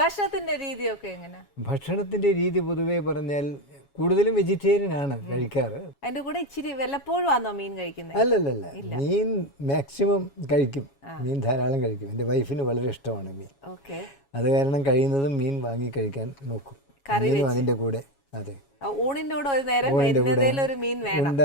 ഭക്ഷണത്തിന്റെ രീതിയൊക്കെ എങ്ങനെ? ഭക്ഷണത്തിന്റെ രീതി പൊതുവേ പറഞ്ഞാൽ കൂടുതലും വെജിറ്റേറിയൻ ആണ് കഴിക്കാറ്. അതിന്റെ കൂടെ ഇച്ചിരി വല്ലപ്പോഴും ആണോ മീൻ കഴിക്കുന്നത്? അല്ലല്ല, മീൻ മാക്സിമം കഴിക്കും. മീൻ ധാരാളം കഴിക്കും. എൻ്റെ വൈഫിന് വളരെ ഇഷ്ടമാണ് മീൻ. അത് കാരണം കഴിയുന്നതും മീൻ വാങ്ങി കഴിക്കാൻ നോക്കും. മീനും അതിന്റെ കൂടെ. അതെ, ഊണിന്റെ കൂടെ ഒരു നേരം ഒരു മീൻ വേണം.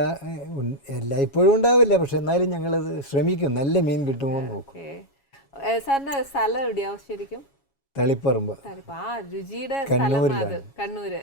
എല്ലായ്പ്പോഴും ഉണ്ടാവില്ല, പക്ഷെ എന്നാലും ഞങ്ങളത് ശ്രമിക്കും. നല്ല മീൻ കിട്ടുമോ നോക്കും. സാറിന്റെ സ്ഥലം എവിടെയാ ശരിക്കും? തളിപ്പറമ്പ്. രുചിയുടെ കണ്ണൂര്.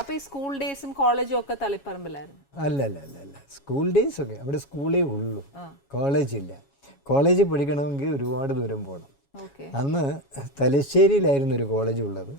അപ്പൊ ഈ സ്കൂൾ ഡേയ്സും കോളേജും ഒക്കെ തളിപ്പറമ്പിലായിരുന്നു? അല്ല, സ്കൂൾ ഡേയ്സ് ഒക്കെ അവിടെ സ്കൂളേ ഉള്ളൂ, കോളേജ് ഇല്ല. കോളേജിൽ പഠിക്കണമെങ്കിൽ ഒരുപാട് ദൂരം പോകണം. അന്ന് തലശ്ശേരിയിലായിരുന്നു ഒരു കോളേജ് ഉള്ളത്,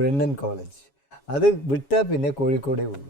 ബ്രണ്ണൻ കോളേജ്. അത് വിട്ടാ പിന്നെ കോഴിക്കോടേ ഉള്ളൂ.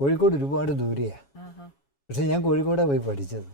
കോഴിക്കോട് ഒരുപാട് ദൂരെയാ. പക്ഷെ ഞാൻ കോഴിക്കോടാ പോയി പഠിച്ചത്.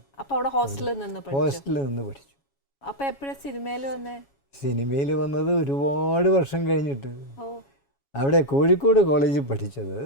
ഹോസ്റ്റലിൽ നിന്ന് പഠിച്ചു. അപ്പൊ എപ്പോഴാ സിനിമയിൽ വന്നേ? സിനിമയിൽ വന്നത് ഒരുപാട് വർഷം കഴിഞ്ഞിട്ട്. അവിടെ കോഴിക്കോട് കോളേജിൽ പഠിച്ചത്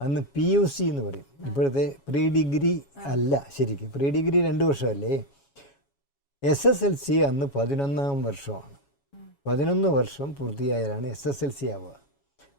അന്ന് PUC എന്ന് പറയും, ഇപ്പോഴത്തെ പ്രീ ഡിഗ്രി അല്ല. ശരിക്കും പ്രീ ഡിഗ്രി 2 വർഷമല്ലേ. SSLC അന്ന് 11ാം വർഷമാണ്. 11 വർഷം പൂർത്തിയായാലാണ് SSLC ആവുക.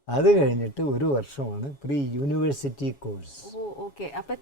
അത് കഴിഞ്ഞിട്ട് 1 വർഷമാണ് പ്രീ യൂണിവേഴ്സിറ്റി കോഴ്സ്.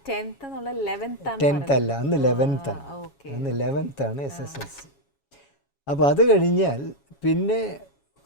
10th അല്ല, അന്ന് 11th ആണ് SSLC. അപ്പോൾ അത് കഴിഞ്ഞാൽ പിന്നെ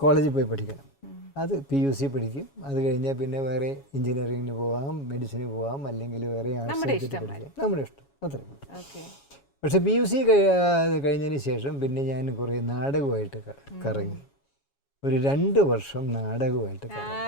കോളേജിൽ പോയി പഠിക്കണം. അത് PUC പഠിക്കും. അത് കഴിഞ്ഞാൽ പിന്നെ വേറെ എഞ്ചിനീയറിങ്ങിന് പോവാം, മെഡിസിന് പോവാം, അല്ലെങ്കിൽ വേറെ ആർട്സ് സബ്ജക്റ്റ് പഠിക്കാം. നമ്മുടെ ഇഷ്ടം അത്രേ. പക്ഷെ PUC കഴിഞ്ഞതിന് ശേഷം പിന്നെ ഞാൻ കുറേ നാടകമായിട്ട് കറങ്ങി. ഒരു 2 വർഷം നാടകമായിട്ട് കറങ്ങി.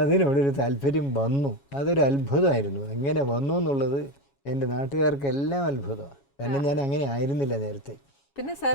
അതിനോടൊരു താല്പര്യം വന്നു. അതൊരു അത്ഭുതമായിരുന്നു. എങ്ങനെ വന്നു എന്നുള്ളത് എൻ്റെ നാട്ടുകാർക്കെല്ലാം അത്ഭുതമാണ്. കാരണം ഞാൻ അങ്ങനെ ആയിരുന്നില്ല നേരത്തെ.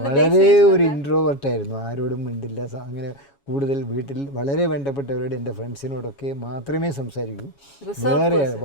വളരെ ഒരു ഇൻട്രോവേർട്ടായിരുന്നു, ആരോടും മിണ്ടില്ല. അങ്ങനെ കൂടുതൽ വീട്ടിൽ വളരെ വേണ്ടപ്പെട്ടവരോട്, എൻ്റെ ഫ്രണ്ട്സിനോടൊക്കെ മാത്രമേ സംസാരിക്കൂ.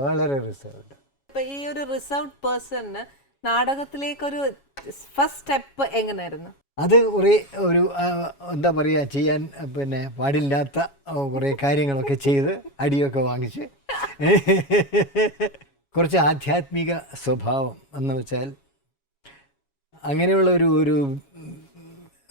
വളരെ റിസർവ്ഡ്. ഈ ഒരു റിസർവ്ഡ് പേഴ്സണ് നാടകത്തിലേക്കൊരു ഫസ്റ്റ് സ്റ്റെപ്പ് എങ്ങനെയായിരുന്നു? അത് കുറേ ഒരു എന്താ പറയുക, ചെയ്യാൻ പിന്നെ പാടില്ലാത്ത കുറേ കാര്യങ്ങളൊക്കെ ചെയ്ത് അടിയൊക്കെ വാങ്ങിച്ച് കുറച്ച് ആധ്യാത്മിക സ്വഭാവം എന്ന് വെച്ചാൽ അങ്ങനെയുള്ള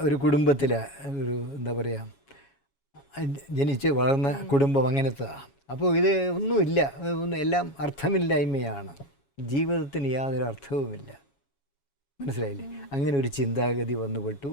ഒരു കുടുംബത്തിലെ ഒരു എന്താ പറയുക, ജനിച്ച് വളർന്ന കുടുംബം അങ്ങനത്തെ. അപ്പോൾ ഇത് ഒന്നുമില്ല, എല്ലാം അർത്ഥമില്ലായ്മയാണ്. ജീവിതത്തിന് യാതൊരു അർത്ഥവുമില്ല. മനസ്സിലായില്ലേ? അങ്ങനെ ഒരു ചിന്താഗതി വന്നുപെട്ടു.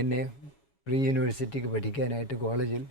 എന്നെ പ്രീ യൂണിവേഴ്സിറ്റിക്ക് പഠിക്കാനായിട്ട് കോളേജിൽ,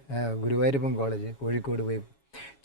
ഗുരുവായൂരപ്പൻ കോളേജ് കോഴിക്കോട് പോയി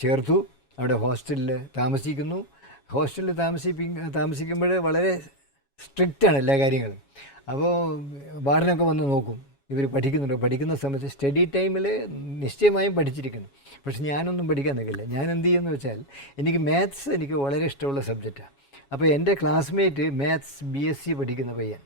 ചേർത്തു. അവിടെ ഹോസ്റ്റലിൽ താമസിക്കുന്നു. ഹോസ്റ്റലിൽ താമസിക്കുമ്പോൾ വളരെ സ്ട്രിക്റ്റാണ് എല്ലാ കാര്യങ്ങളും. അപ്പോൾ വാർഡനൊക്കെ വന്ന് നോക്കും ഇവർ പഠിക്കുന്നുണ്ടോ. പഠിക്കുന്ന സമയത്ത് സ്റ്റഡി ടൈമിൽ നിശ്ചയമായും പഠിച്ചിരിക്കുന്നു. പക്ഷെ ഞാനൊന്നും പഠിക്കാൻ നിൽക്കില്ല. ഞാൻ എന്ത് ചെയ്യുമെന്ന് വെച്ചാൽ, എനിക്ക് മാത്സ് എനിക്ക് വളരെ ഇഷ്ടമുള്ള സബ്ജക്റ്റാണ്. അപ്പോൾ എൻ്റെ ക്ലാസ്മേറ്റ് മാത്സ് BSc പഠിക്കുന്ന പയ്യൻ.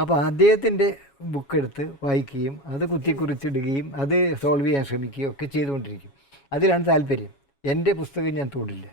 അപ്പോൾ അദ്ദേഹത്തിൻ്റെ ബുക്കെടുത്ത് വായിക്കുകയും അത് കുത്തിക്കുറിച്ചിടുകയും അത് സോൾവ് ചെയ്യാൻ ശ്രമിക്കുകയും ഒക്കെ ചെയ്തുകൊണ്ടിരിക്കും. അതിലാണ് താല്പര്യം. എൻ്റെ പുസ്തകം ഞാൻ തൊടില്ല.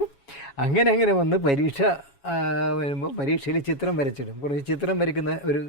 അങ്ങനെ വന്ന് പരീക്ഷ വരുമ്പോൾ പരീക്ഷയിൽ ചിത്രം വരച്ചിടും. കുറച്ച് ചിത്രം വരയ്ക്കുന്ന ഒരു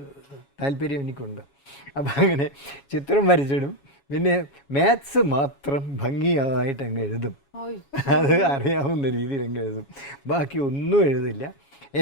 താല്പര്യം എനിക്കുണ്ട്. അപ്പം അങ്ങനെ ചിത്രം വരച്ചിടും. പിന്നെ മാത്സ് മാത്രം ഭംഗിയായിട്ട് അങ്ങ് എഴുതും. അത് അറിയാവുന്ന രീതിയിൽ അങ്ങ് എഴുതും. ബാക്കി ഒന്നും എഴുതില്ല.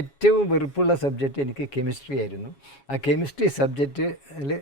ഏറ്റവും വെറുപ്പുള്ള സബ്ജക്റ്റ് എനിക്ക് കെമിസ്ട്രി ആയിരുന്നു. ആ കെമിസ്ട്രി സബ്ജക്റ്റിൽ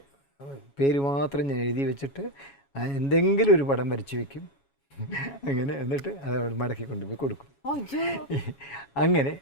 പേര് മാത്രം ഞാൻ എഴുതി വെച്ചിട്ട് എന്തെങ്കിലും ഒരു പടം വരച്ച് വയ്ക്കും. അങ്ങനെ എന്നിട്ട് അത് മടക്കി കൊണ്ടുപോയി കൊടുക്കും. അങ്ങനെ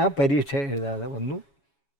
ആ പരീക്ഷ എഴുതാതെ വന്നു.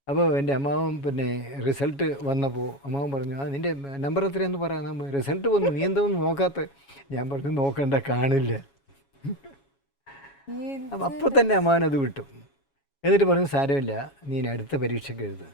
അപ്പോൾ എൻ്റെ അമ്മാവൻ പിന്നെ റിസൾട്ട് വന്നപ്പോൾ അമ്മാവൻ പറഞ്ഞു, നിൻ്റെ നമ്പർ എത്രയാണെന്ന് പറയാം, റിസൾട്ട് വന്നു, നീ എന്തൊന്നും നോക്കാത്ത. ഞാൻ പറഞ്ഞു, നോക്കണ്ട, കാണില്ല. അപ്പോൾ തന്നെ അമ്മാവൻ അത് വിട്ടു. എന്നിട്ട് പറഞ്ഞു, സാരമില്ല, നീ അടുത്ത പരീക്ഷയ്ക്ക് എഴുതുക,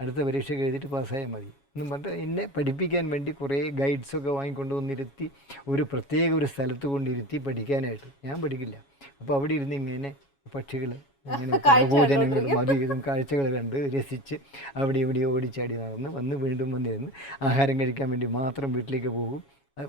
അടുത്ത പരീക്ഷയ്ക്ക് എഴുതിയിട്ട് പാസ്സായാൽ മതി എന്നും പറഞ്ഞിട്ട് എന്നെ പഠിപ്പിക്കാൻ വേണ്ടി കുറേ ഗൈഡ്സൊക്കെ വാങ്ങിക്കൊണ്ടുവന്നിരുത്തി ഒരു പ്രത്യേക ഒരു സ്ഥലത്ത് കൊണ്ടിരുത്തി പഠിക്കാനായിട്ട്. ഞാൻ പഠിക്കില്ല. അപ്പോൾ അവിടെ ഇരുന്ന് ഇങ്ങനെ പക്ഷികൾ, ഇങ്ങനെ പ്രബോധനങ്ങളും അതും കാഴ്ചകൾ കണ്ട് രസിച്ച് അവിടെ ഇവിടെ ഓടിച്ചാടി നടന്ന് വന്ന് വീണ്ടും വന്നിരുന്ന് ആഹാരം കഴിക്കാൻ വേണ്ടി മാത്രം വീട്ടിലേക്ക് പോകും.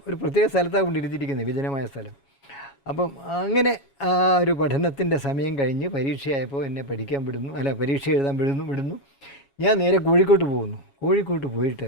ഒരു പ്രത്യേക സ്ഥലത്താണ് കൊണ്ടിരുത്തിയിരിക്കുന്നത്, വിജനമായ സ്ഥലം. അപ്പം അങ്ങനെ ആ ഒരു പഠനത്തിൻ്റെ സമയം കഴിഞ്ഞ് പരീക്ഷയായപ്പോൾ എന്നെ പഠിക്കാൻ വിടുന്നു, പരീക്ഷ എഴുതാൻ വിടുന്നു. ഞാൻ നേരെ കോഴിക്കോട്ട് പോകുന്നു. കോഴിക്കോട്ട് പോയിട്ട്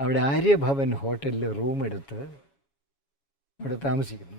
അവിടെ ആര്യഭവൻ ഹോട്ടലിൽ റൂം എടുത്ത് അവിടെ താമസിക്കുന്നു.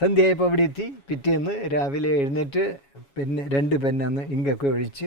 സന്ധ്യയായപ്പോൾ അവിടെ എത്തി. പിറ്റേന്ന് രാവിലെ എഴുന്നേറ്റ് 2 പെന്നന്ന് ഇങ്കൊക്കെ ഒഴിച്ച്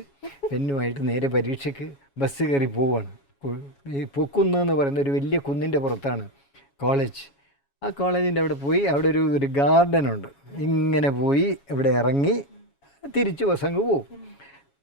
പെന്നുമായിട്ട് നേരെ പരീക്ഷയ്ക്ക് ബസ് കയറി പോവുകയാണ്. ഈ പൊക്കുന്ന് എന്ന് പറയുന്ന ഒരു വലിയ കുന്നിൻ്റെ പുറത്താണ് കോളേജ്. ആ കോളേജിൻ്റെ അവിടെ പോയി, അവിടെ ഒരു ഗാർഡനുണ്ട്. ഇങ്ങനെ പോയി ഇവിടെ ഇറങ്ങി തിരിച്ച് ബസ്സങ്ങ് പോവും.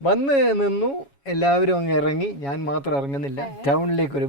വന്ന് നിന്നു, എല്ലാവരും അങ്ങ് ഇറങ്ങി. ഞാൻ മാത്രം ഇറങ്ങുന്നില്ല. ടൗണിലേക്കൊരു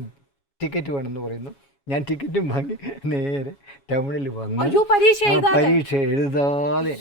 ടിക്കറ്റ് വേണമെന്ന് പറയുന്നു. ഞാൻ ടിക്കറ്റും വാങ്ങി നേരെ ടൗണിൽ വന്ന് പരീക്ഷ എഴുതാതെ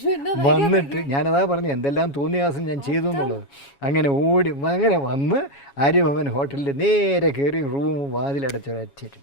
വന്നിട്ട്, ഞാനതാ പറഞ്ഞു എന്തെല്ലാം തോന്നിയാസം ഞാൻ ചെയ്തു എന്നുള്ളത്. അങ്ങനെ ഓടി അങ്ങനെ വന്ന് ആര്യഭവൻ ഹോട്ടലിൽ നേരെ കയറി റൂമും വാതിലടച്ചൊരറ്റിട്ട്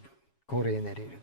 കുറേ നേരം ഇരുന്നു.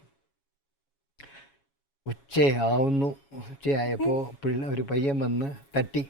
ഉച്ചയാവുന്നു. ഉച്ചയായപ്പോൾ ഒരു പയ്യൻ വന്ന് തട്ടി.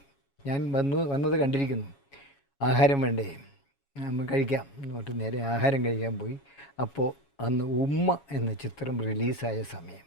ഞാൻ വന്നത് കണ്ടിരിക്കുന്നു. ആഹാരം വേണ്ടേ, നമ്മൾ കഴിക്കാം എന്നിട്ട് നേരെ ആഹാരം കഴിക്കാൻ പോയി. അപ്പോൾ അന്ന് ഉമ്മ എന്ന ചിത്രം റിലീസായ സമയം.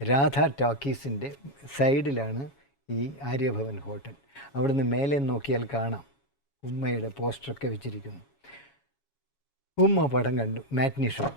രാധ ടോക്കീസിൻ്റെ സൈഡിലാണ് ഈ ആര്യഭവൻ ഹോട്ടൽ. അവിടുന്ന് മേലെ നോക്കിയാൽ കാണാം ഉമ്മയുടെ പോസ്റ്ററൊക്കെ വെച്ചിരിക്കുന്നു. ഉമ്മ പടം കണ്ടു, മാറ്റ്നി ഷോ.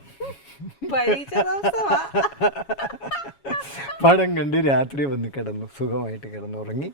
പടം കണ്ട് രാത്രി വന്ന് കിടന്നു, സുഖമായിട്ട് കിടന്നുറങ്ങി.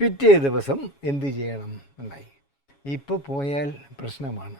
പിറ്റേ ദിവസം എന്ത് ചെയ്യണം എന്നായി. ഇപ്പോൾ പോയാൽ പ്രശ്നമാണ്.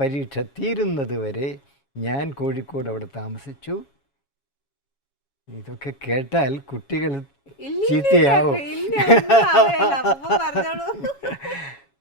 പരീക്ഷ തീരുന്നത് വരെ ഞാൻ കോഴിക്കോട് അവിടെ താമസിച്ചു. ഇതൊക്കെ കേട്ടാൽ കുട്ടികൾ ചീത്തയാവും.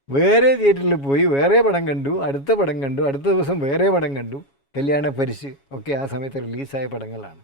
വേറെ തിയേറ്ററിൽ പോയി വേറെ പടം കണ്ടു, അടുത്ത പടം കണ്ടു, അടുത്ത ദിവസം വേറെ പടം കണ്ടു. കല്യാണ പരിശ് ഒക്കെ ആ സമയത്ത് റിലീസായ പടങ്ങളാണ്.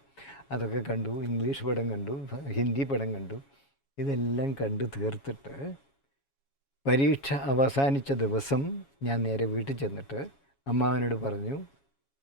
അതൊക്കെ കണ്ടു. ഇംഗ്ലീഷ് പടം കണ്ടു, ഹിന്ദി പടം കണ്ടു. ഇതെല്ലാം കണ്ടു തീർത്തിട്ട് പരീക്ഷ അവസാനിച്ച ദിവസം ഞാൻ നേരെ വീട്ടിൽ ചെന്നിട്ട് അമ്മാവനോട് പറഞ്ഞു,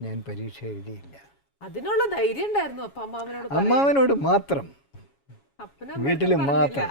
ഞാൻ പരീക്ഷ എഴുതിയില്ല. അതിനുള്ള ധൈര്യം ഉണ്ടായിരുന്നു അമ്മാവനോട് മാത്രം, വീട്ടിൽ മാത്രം.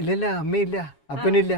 ഇല്ലല്ല, അമ്മയില്ല, അപ്പനില്ല.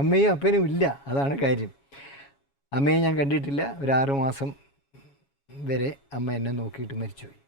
അമ്മയും അപ്പനും ഇല്ല. അതാണ് കാര്യം. അമ്മയെ ഞാൻ കണ്ടിട്ടില്ല. ഒരു 6 മാസം വരെ അമ്മ എന്നെ നോക്കിയിട്ട് മരിച്ചുപോയി.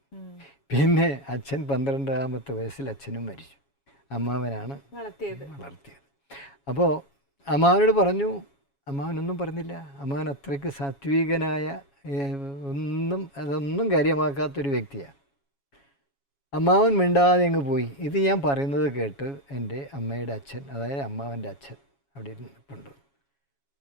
പിന്നെ അച്ഛൻ 12ാമത്തെ വയസ്സിൽ അച്ഛനും മരിച്ചു. അമ്മാവനാണ് വളർത്തിയത്. അപ്പോൾ അമ്മാവനോട് പറഞ്ഞു. അമ്മാവനൊന്നും പറഞ്ഞില്ല. അമ്മാവൻ അത്രയ്ക്ക് സാത്വികനായ, അതൊന്നും കാര്യമാക്കാത്തൊരു വ്യക്തിയാണ്. അമ്മാവൻ മിണ്ടാതെ അങ്ങ് പോയി. ഇത് ഞാൻ പറയുന്നത് കേട്ട് എൻ്റെ അമ്മയുടെ അച്ഛൻ, അതായത് അമ്മാവൻ്റെ അച്ഛൻ അവിടെ ഇരിപ്പുണ്ട്.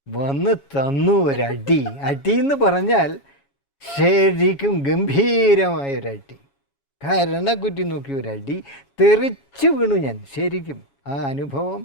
വന്ന് തന്നു ഒരടി. അടി എന്ന് പറഞ്ഞാൽ ശരിക്കും ഗംഭീരമായൊരടി. കരണക്കുറ്റി നോക്കി ഒരടി. തെറിച്ചു വീണു ഞാൻ. ശരിക്കും ആ അനുഭവം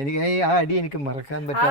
എനിക്ക്, ആ അടി എനിക്ക് മറക്കാൻ പറ്റില്ല.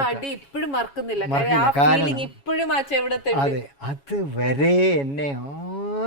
അതെ, അതുവരെ എന്നെ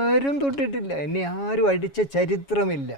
ആരും തൊട്ടിട്ടില്ല. എന്നെ ആരും അടിച്ച ചരിത്രമില്ല.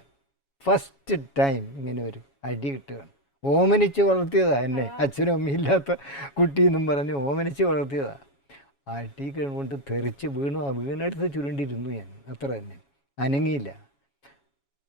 ഫസ്റ്റ് ടൈം ഇങ്ങനെ ഒരു അടി കിട്ടുകയാണ്. ഓമനിച്ച് വളർത്തിയതാ എന്നെ. അച്ഛനും അമ്മയില്ലാത്ത കുട്ടിയെന്നും പറഞ്ഞ് ഓമനിച്ച് വളർത്തിയതാ. അടി കൊണ്ട് തെറിച്ച് വീണു. ആ വീണെടുത്ത് ചുരുണ്ടിരുന്നു ഞാൻ. അത്ര തന്നെ, അനങ്ങിയില്ല.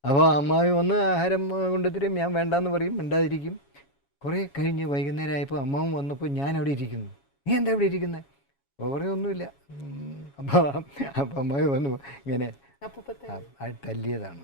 അപ്പോൾ അമ്മാവി വന്ന് ആഹാരം കൊണ്ടുതരും. ഞാൻ വേണ്ടാന്ന് പറയും, മിണ്ടാതിരിക്കും. കുറേ കഴിഞ്ഞ് വൈകുന്നേരം ആയപ്പോൾ അമ്മാവൻ വന്നപ്പോൾ ഞാൻ അവിടെ ഇരിക്കുന്നു. നീ എന്താ അവിടെ ഇരിക്കുന്നത്? കുറേ ഒന്നുമില്ല. അപ്പം അമ്മാവി വന്നു ഇങ്ങനെ തല്ലിയതാണ്.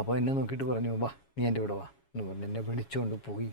അപ്പോൾ എന്നെ നോക്കിയിട്ട് പറഞ്ഞു, വാ നീ എൻ്റെ കൂടെ വാ എന്ന് പറഞ്ഞു. എന്നെ വിളിച്ചുകൊണ്ട് പോയി.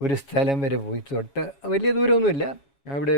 ഒരു സ്ഥലം വരെ പോയി. തൊട്ട് വലിയ ദൂരമൊന്നുമില്ല. അവിടെ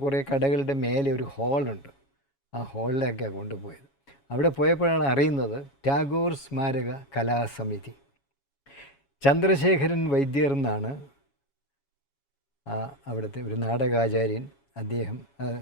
കുറേ കടകളുടെ മേലെ ഒരു ഹാളുണ്ട്. ആ ഹാളിലേക്കാണ് കൊണ്ടുപോയത്. അവിടെ പോയപ്പോഴാണ് അറിയുന്നത് ടാഗോർ സ്മാരക കലാസമിതി. ചന്ദ്രശേഖരൻ വൈദ്യർ എന്നാണ് അവിടുത്തെ ഒരു നാടകാചാര്യൻ. അദ്ദേഹം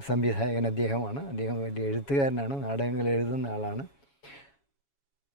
സംവിധായകൻ അദ്ദേഹമാണ്. അദ്ദേഹം വലിയ എഴുത്തുകാരനാണ്, നാടകങ്ങൾ എഴുതുന്ന ആളാണ്.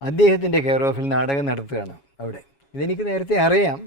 അദ്ദേഹത്തിൻ്റെ കെയർ ഓഫിൽ നാടകം നടത്തുകയാണ് അവിടെ. ഇതെനിക്ക് നേരത്തെ അറിയാം.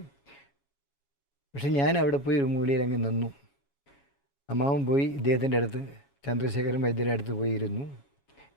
പക്ഷെ ഞാൻ അവിടെ പോയി ഒരു മൂലയിൽ അങ്ങ് നിന്നു. അമ്മാവൻ പോയി ഇദ്ദേഹത്തിൻ്റെ അടുത്ത്, ചന്ദ്രശേഖരൻ വൈദ്യരുടെ അടുത്ത് പോയി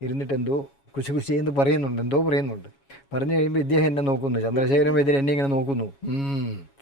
ഇരുന്നിട്ട് എന്തോ കുശി എന്ന് പറയുന്നുണ്ട്. പറഞ്ഞു കഴിയുമ്പോൾ ഇദ്ദേഹം എന്നെ നോക്കുന്നു. ചന്ദ്രശേഖരൻ വൈദ്യർ എന്നെ ഇങ്ങനെ നോക്കുന്നു.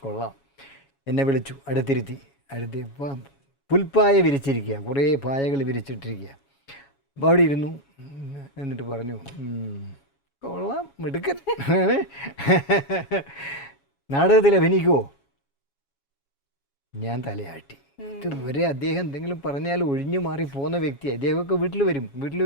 കൊള്ളാം. എന്നെ വിളിച്ചു, അടുത്തിപ്പോൾ പുൽപ്പായ വിരിച്ചിരിക്കുക, കുറേ പായകൾ വിരിച്ചിട്ടിരിക്കുക. അപ്പോൾ അവിടെ ഇരുന്നു. എന്നിട്ട് പറഞ്ഞു, കൊള്ളാം, മിടുക്കൻ, നാടകത്തിൽ അഭിനയിക്കുമോ? ഞാൻ തലയാട്ടി. ഇതുവരെ അദ്ദേഹം എന്തെങ്കിലും പറഞ്ഞാൽ ഒഴിഞ്ഞു മാറി പോകുന്ന വ്യക്തിയാണ്. അദ്ദേഹമൊക്കെ വീട്ടിൽ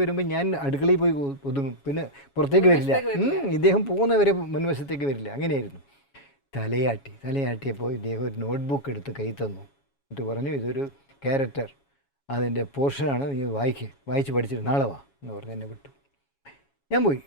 വരുമ്പോൾ ഞാൻ അടുക്കളയിൽ പോയി ഒതുങ്ങും, പിന്നെ പുറത്തേക്ക് വരില്ല. ഇദ്ദേഹം പോകുന്നവരെ മുൻവശത്തേക്ക് വരില്ല. അങ്ങനെയായിരുന്നു. തലയാട്ടിയപ്പോൾ ഇദ്ദേഹം ഒരു നോട്ട്ബുക്ക് എടുത്ത് കൈ തന്നു. എന്നിട്ട് പറഞ്ഞു, ഇതൊരു ക്യാരക്ടർ, അതിൻ്റെ പോർഷനാണ്, നീ വായിച്ച് പഠിച്ചിട്ട് നാളെ വാ എന്ന് പറഞ്ഞ് എന്നെ വിട്ടു. ഞാൻ പോയി.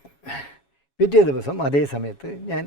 പിറ്റേ ദിവസം അതേ സമയത്ത് ഞാൻ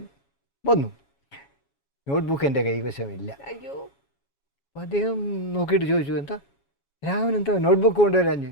വന്നു. നോട്ട്ബുക്ക് എൻ്റെ കൈവശമില്ല. അദ്ദേഹം നോക്കിയിട്ട് ചോദിച്ചു, രാഘവൻ എന്താ നോട്ട്ബുക്ക് കൊണ്ടുവരാഞ്ഞ്?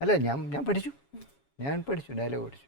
അല്ല ഞാൻ പഠിച്ചു ഡയലോഗ് പഠിച്ചു.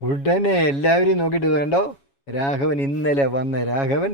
ഉടനെ എല്ലാവരും നോക്കിയിട്ട് വേണ്ടോ, രാഘവൻ ഇന്നലെ വന്ന രാഘവൻ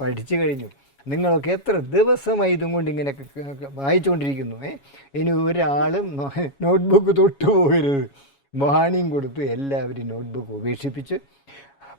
പഠിച്ചു കഴിഞ്ഞു. നിങ്ങളൊക്കെ എത്ര ദിവസമായി ഇതും കൊണ്ട് ഇങ്ങനെ വായിച്ചുകൊണ്ടിരിക്കുന്നു. ഇനി ഒരാളും നോട്ട്ബുക്ക് തൊട്ടുപോകരുത്. വാണിയും കൊടുത്ത് എല്ലാവരും നോട്ട്ബുക്ക് ഉപേക്ഷിപ്പിച്ച്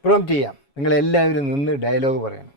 പ്രോംപ്റ്റ് ചെയ്യാം, നിങ്ങളെല്ലാവരും നിന്ന് ഡയലോഗ് പറയണം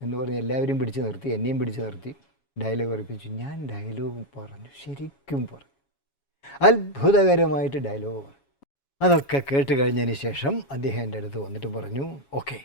എന്ന് പറഞ്ഞ് എല്ലാവരും പിടിച്ച് നിർത്തി, എന്നെയും പിടിച്ച് നിർത്തി ഡയലോഗ് ഉറപ്പിച്ചു. ഞാൻ ഡയലോഗ് പറഞ്ഞു, ശരിക്കും പറഞ്ഞു, അത്ഭുതകരമായിട്ട് ഡയലോഗ് പറഞ്ഞു. അതൊക്കെ കേട്ട് കഴിഞ്ഞതിന് ശേഷം അദ്ദേഹം എൻ്റെ അടുത്ത് വന്നിട്ട് പറഞ്ഞു, ഓക്കെ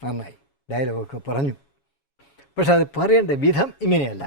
നന്നായി, ഡയലോഗൊക്കെ പറഞ്ഞു, പക്ഷെ അത് പറയേണ്ട വിധം ഇങ്ങനെയല്ല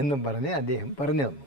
എന്നും പറഞ്ഞ് അദ്ദേഹം പറഞ്ഞു തന്നു.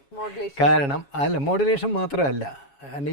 കാരണം മോഡുലേഷൻ മാത്രമല്ല,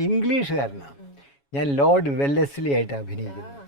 ഇംഗ്ലീഷുകാരനാണ് ഞാൻ. ലോർഡ് വെല്ലസ്ലി ആയിട്ട് അഭിനയിക്കുന്നത്.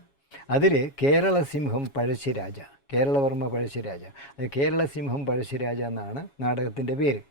അതിൽ കേരള സിംഹം പഴശ്ശിരാജ, കേരളവർമ്മ പഴശ്ശിരാജ, അത് കേരള സിംഹം പഴശ്ശിരാജ എന്നാണ് നാടകത്തിൻ്റെ പേര്.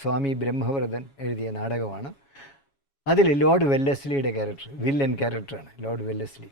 സ്വാമി ബ്രഹ്മവ്രതൻ എഴുതിയ നാടകമാണ്. അതിൽ ലോർഡ് വെല്ലസ്ലിയുടെ ക്യാരക്ടർ, വില്ലൻ ക്യാരക്ടറാണ് ലോർഡ് വെല്ലസ്ലി.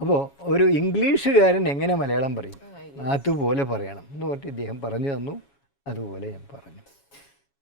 അപ്പോൾ ഒരു ഇംഗ്ലീഷുകാരൻ എങ്ങനെ മലയാളം പറയും, അതുപോലെ പറയണം എന്ന് പറഞ്ഞിട്ട് ഇദ്ദേഹം പറഞ്ഞു തന്നു. അതുപോലെ ഞാൻ പറഞ്ഞു.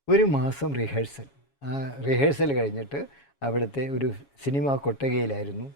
ഒരു മാസം റിഹേഴ്സൽ. ആ റിഹേഴ്സൽ കഴിഞ്ഞിട്ട് അവിടുത്തെ ഒരു സിനിമാ കൊട്ടകയിലായിരുന്നു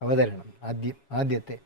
അവതരണം ആദ്യത്തെ.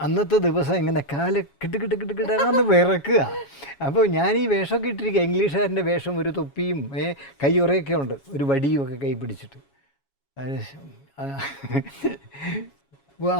അന്നത്തെ ദിവസം ഇങ്ങനെ കാല് കിട്ടുകിട്ടാന്ന് വിറക്കുക. അപ്പോൾ ഞാൻ ഈ വേഷമൊക്കെ ഇട്ടിരിക്കുക, ഇംഗ്ലീഷുകാരൻ്റെ വേഷം, ഒരു തൊപ്പിയും കൈയുറയൊക്കെ ഉണ്ട്, ഒരു വടിയും ഒക്കെ കൈ പിടിച്ചിട്ട്.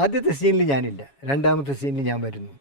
ആദ്യത്തെ സീനിൽ ഞാനില്ല, രണ്ടാമത്തെ സീനിൽ ഞാൻ വരുന്നു.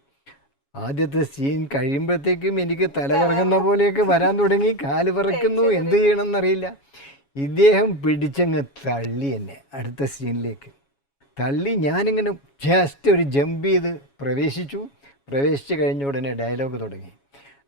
ആദ്യത്തെ സീൻ കഴിയുമ്പോഴത്തേക്കും എനിക്ക് തല കറങ്ങുന്ന പോലെയൊക്കെ വരാൻ തുടങ്ങി, കാല് പറയ്ക്കുന്നു, എന്ത് ചെയ്യണമെന്നറിയില്ല. ഇദ്ദേഹം പിടിച്ചങ്ങ് തള്ളി എന്നെ അടുത്ത സീനിലേക്ക് തള്ളി. ഞാനിങ്ങനെ ജസ്റ്റ് ഒരു ജമ്പ് ചെയ്ത് പ്രവേശിച്ച് കഴിഞ്ഞ ഉടനെ ഡയലോഗ് തുടങ്ങി.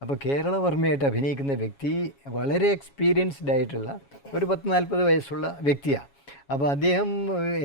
അപ്പോൾ കേരളവർമ്മയായിട്ട് അഭിനയിക്കുന്ന വ്യക്തി വളരെ എക്സ്പീരിയൻസ്ഡ് ആയിട്ടുള്ള ഒരു 40-40 വയസ്സുള്ള വ്യക്തിയാണ്. അപ്പോൾ അദ്ദേഹം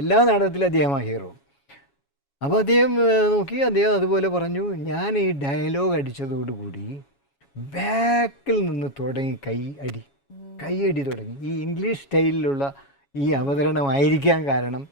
എല്ലാ നാടകത്തിലും അദ്ദേഹമാണ് ഹീറോ. അപ്പോൾ അദ്ദേഹം നോക്കി, അദ്ദേഹം അതുപോലെ പറഞ്ഞു. ഞാൻ ഈ ഡയലോഗ് അടിച്ചതോടുകൂടി ബാക്കിൽ നിന്ന് തുടങ്ങി കൈയടി തുടങ്ങി. ഈ ഇംഗ്ലീഷ് സ്റ്റൈലിലുള്ള ഈ അവതരണമായിരിക്കാൻ കാരണം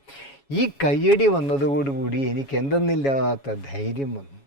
ഈ കയ്യടി വന്നതോടുകൂടി എനിക്ക് എന്തെന്നില്ലാത്ത ധൈര്യം വന്നു.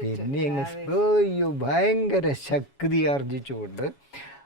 പിന്നെ ഭയങ്കര ശക്തി ആർജിച്ചുകൊണ്ട്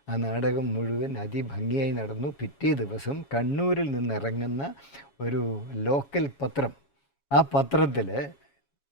ആ നാടകം മുഴുവൻ അതിഭംഗിയായി നടന്നു. പിറ്റേ ദിവസം കണ്ണൂരിൽ നിന്നിറങ്ങുന്ന ഒരു ലോക്കൽ പത്രം, ആ പത്രത്തിൽ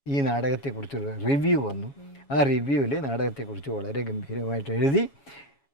ഈ നാടകത്തെക്കുറിച്ചൊരു റിവ്യൂ വന്നു. ആ റിവ്യൂവിൽ നാടകത്തെക്കുറിച്ച് വളരെ ഗംഭീരമായിട്ട് എഴുതി.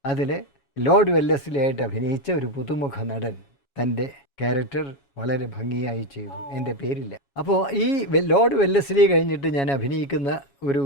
അതിൽ ലോർഡ് വെല്ലസ്ലി ആയിട്ട് അഭിനയിച്ച ഒരു പുതുമുഖ നടൻ തൻ്റെ ക്യാരക്ടർ വളരെ ഭംഗിയായി ചെയ്തു, എൻ്റെ പേരില്ല. അപ്പോൾ ഈ ലോർഡ് വെല്ലസ്ലി കഴിഞ്ഞിട്ട് ഞാൻ അഭിനയിക്കുന്ന ഒരു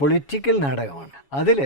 പൊളിറ്റിക്കൽ നാടകമാണ്. അതിൽ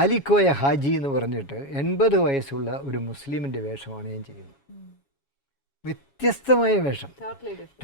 ആലിക്കോയ ഹാജി എന്ന് പറഞ്ഞിട്ട് 80 വയസ്സുള്ള ഒരു മുസ്ലിമിൻ്റെ വേഷമാണ് ഞാൻ ചെയ്യുന്നത്. വ്യത്യസ്തമായ വേഷം,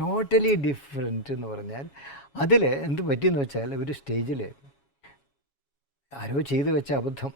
ടോട്ടലി ഡിഫറെൻറ്റ് എന്ന് പറഞ്ഞാൽ. അതിൽ എന്ത് പറ്റിയെന്ന് വെച്ചാൽ, ഒരു സ്റ്റേജിൽ ആരോ ചെയ്തു വെച്ച അബദ്ധം.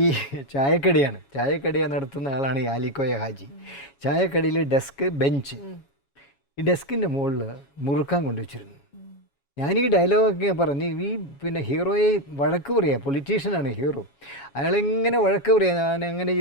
ഈ ചായക്കട നടത്തുന്ന ആളാണ് ഈ ആലിക്കോയ ഹാജി. ചായക്കടയിൽ ഡെസ്ക്, ബെഞ്ച്, ഈ ഡെസ്കിൻ്റെ മുകളിൽ മുറുക്കാൻ കൊണ്ടുവച്ചിരുന്നു. ഞാൻ ഈ ഡയലോഗൊക്കെ പറഞ്ഞ് പിന്നെ ഹീറോയെ വഴക്ക് പറയുക, പൊളിറ്റീഷ്യനാണ് ഹീറോ, അയാളിങ്ങനെ വഴക്ക് പറയുക, ഞാൻ എങ്ങനെ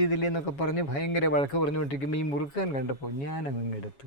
ചെയ്തില്ലേ എന്നൊക്കെ പറഞ്ഞ് ഭയങ്കര വഴക്ക് പറഞ്ഞുകൊണ്ടിരിക്കുമ്പോൾ ഈ മുറുക്കാൻ കണ്ടപ്പോൾ ഞാനങ്ങെടുത്ത്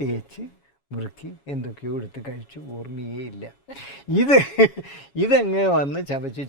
തേച്ച് മുറുക്കി എന്തൊക്കെയോ എടുത്ത് കഴിച്ചു, ഓർമ്മയേ ഇല്ല. ഇതങ്ങ് വന്ന് ചവച്ച്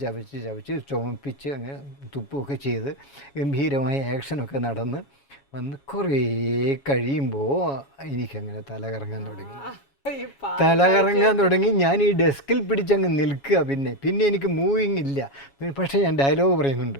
ചുമപ്പിച്ച് അങ്ങ് തുപ്പുമൊക്കെ ചെയ്ത് ഗംഭീരമായ ആക്ഷനൊക്കെ നടന്ന് വന്ന് കുറേ കഴിയുമ്പോൾ എനിക്കങ്ങനെ തലകറങ്ങാൻ തുടങ്ങി. ഞാൻ ഈ ഡെസ്കിൽ പിടിച്ചങ്ങ് നിൽക്കുക. പിന്നെ എനിക്ക് മൂവിങ് ഇല്ല. പക്ഷേ ഞാൻ ഡയലോഗ് പറയുന്നുണ്ട്,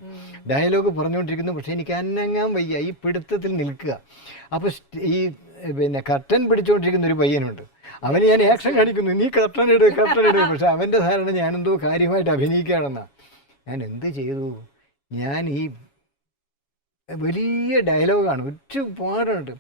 ഡയലോഗ് പറഞ്ഞുകൊണ്ടിരിക്കുന്നു, പക്ഷേ എനിക്ക് അനങ്ങാൻ വയ്യ, ഈ പിടുത്തത്തിൽ നിൽക്കുക. അപ്പോൾ ഈ പിന്നെ കർട്ടൻ പിടിച്ചുകൊണ്ടിരിക്കുന്ന ഒരു പയ്യനുണ്ട്, അവന് ഞാൻ ആക്ഷൻ കാണിക്കുന്നു, നീ കർട്ടൻ ഇട്. പക്ഷെ അവൻ്റെ ധാരണ ഞാനെന്തോ കാര്യമായിട്ട് അഭിനയിക്കുകയാണെന്നാണ്. ഞാൻ എന്ത് ചെയ്തു, ഞാൻ ഈ വലിയ ഡയലോഗാണ്, ഒരുപാടുണ്ട്,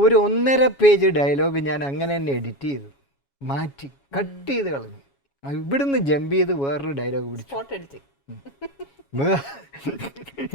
ഒരു 1.5 പേജ് ഡയലോഗ് ഞാൻ അങ്ങനെ തന്നെ എഡിറ്റ് ചെയ്തു, മാറ്റി കട്ട് ചെയ്ത് കളഞ്ഞു. ഇവിടുന്ന് ജമ്പ് ചെയ്ത് വേറൊരു ഡയലോഗ് പിടിച്ചു,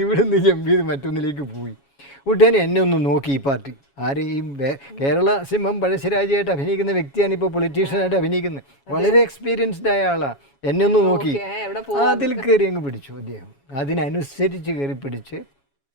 ഇവിടുന്ന് ജമ്പ് ചെയ്ത് മറ്റൊന്നിലേക്ക് പോയി. ഉടനെ എന്നെ ഒന്ന് നോക്കി ഈ പാർട്ടി, ആരെയും കേരള സിംഹം പഴശ്ശിരാജയായിട്ട് അഭിനയിക്കുന്ന വ്യക്തിയാണ് ഇപ്പോൾ പൊളിറ്റീഷ്യനായിട്ട് അഭിനയിക്കുന്നത്, വളരെ എക്സ്പീരിയൻസ്ഡ് ആയ ആളാണ്. എന്നെ ഒന്ന് നോക്കി അതിൽ കയറി അങ്ങ് പിടിച്ചു അദ്ദേഹം. അതിനനുസരിച്ച് കയറി പിടിച്ച്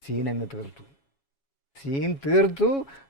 സീൻ അങ്ങ് തീർത്തു.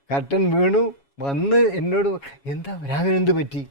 കർട്ടൻ വീണു. വന്ന് എന്നോട് എന്താ രാഘവൻ എന്ത് പറ്റി?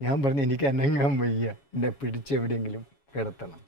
ഞാൻ പറഞ്ഞു എനിക്ക് അനങ്ങാൻ വയ്യ, എന്നെ പിടിച്ച് എവിടെയെങ്കിലും കിടത്തണം.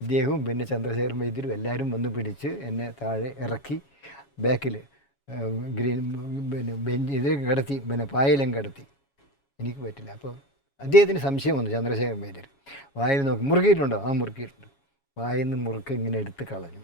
ഇദ്ദേഹവും പിന്നെ ചന്ദ്രശേഖർ വൈദ്യരും എല്ലാവരും വന്ന് പിടിച്ച് എന്നെ താഴെ ഇറക്കി ബാക്കിൽ ഗ്രീൻ പിന്നെ ബെഞ്ച് ഇത് കിടത്തി, പിന്നെ പായലും കിടത്തി. എനിക്ക് പറ്റില്ല. അപ്പോൾ അദ്ദേഹത്തിന് സംശയം വന്നു. ചന്ദ്രശേഖർ വൈദ്യർ വായിൽ നോക്കി, മുറുക്കിയിട്ടുണ്ടോ? ആ മുറുക്കിയിട്ടുണ്ട്. വായിൽ നിന്ന് മുറുക്ക് ഇങ്ങനെ എടുത്ത് കളഞ്ഞു.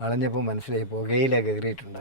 കളഞ്ഞപ്പോൾ മനസ്സിലായി പുകയില കയറിയിട്ടുണ്ട്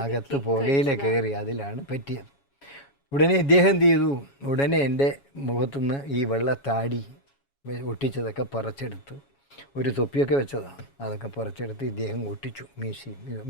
അകത്ത് പുകയില കയറി, അതിലാണ് പറ്റിയത്. ഉടനെ ഇദ്ദേഹം എന്ത് ചെയ്തു, ഉടനെ എൻ്റെ മുഖത്തുനിന്ന് ഈ വെള്ളത്താടി ഒട്ടിച്ചതൊക്കെ പറിച്ചെടുത്ത്, ഒരു തൊപ്പിയൊക്കെ വെച്ചതാണ്, അതൊക്കെ പറിച്ചെടുത്ത് ഇദ്ദേഹം ഒട്ടിച്ചു.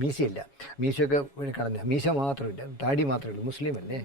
മീശയില്ല, മീശയൊക്കെ കളഞ്ഞ, മീശ മാത്രമില്ല, താടി മാത്രമേ ഉള്ളൂ, മുസ്ലിം അല്ലേ,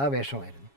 ആ വേഷമായിരുന്നു.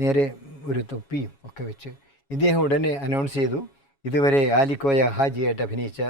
നേരെ ഒരു തൊപ്പിയും ഒക്കെ വെച്ച് ഇദ്ദേഹം ഉടനെ അനൗൺസ് ചെയ്തു, ഇതുവരെ ആലിക്കോയ ഹാജിയായിട്ട് അഭിനയിച്ച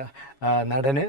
നടന്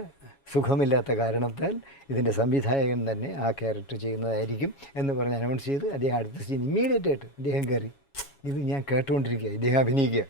സുഖമില്ലാത്ത കാരണത്താൽ ഇതിൻ്റെ സംവിധായകൻ തന്നെ ആ ക്യാരക്ടർ ചെയ്യുന്നതായിരിക്കും എന്ന് പറഞ്ഞ് അനൗൺസ് ചെയ്ത് അദ്ദേഹം അടുത്ത സീൻ ഇമ്മീഡിയറ്റ് ആയിട്ട് ഇദ്ദേഹം കയറി. ഇത് ഞാൻ കേട്ടുകൊണ്ടിരിക്കുക, ഇദ്ദേഹം അഭിനയിക്കുക.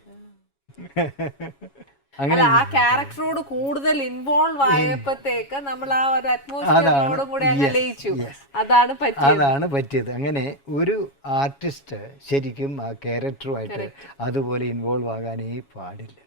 അങ്ങനെ ആ ക്യാരക്ടറോട് കൂടുതൽ ഇൻവോൾവ് ആയപ്പോഴത്തേക്ക് നമ്മൾ ആ ഒരു അറ്റ്മോസ്ഫിയറോടും കൂടെ ലയിച്ചു. അതാണ് പറ്റിയത്. അങ്ങനെ ഒരു ആർട്ടിസ്റ്റ് ശരിക്കും ആ ക്യാരക്ടറുമായിട്ട് അതുപോലെ ഇൻവോൾവ് ആകാനേ പാടില്ല.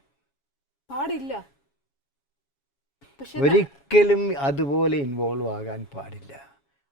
ഒരിക്കലും അതുപോലെ ഇൻവോൾവ് ആകാൻ പാടില്ല.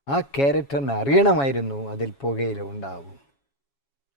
ആ ക്യാരക്ടറിന് അറിയണമായിരുന്നു അതിൽ പുകയില ഉണ്ടാവും.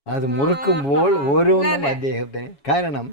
അത് മുറുക്കുമ്പോൾ ഓരോന്നും അദ്ദേഹത്തിന്, കാരണം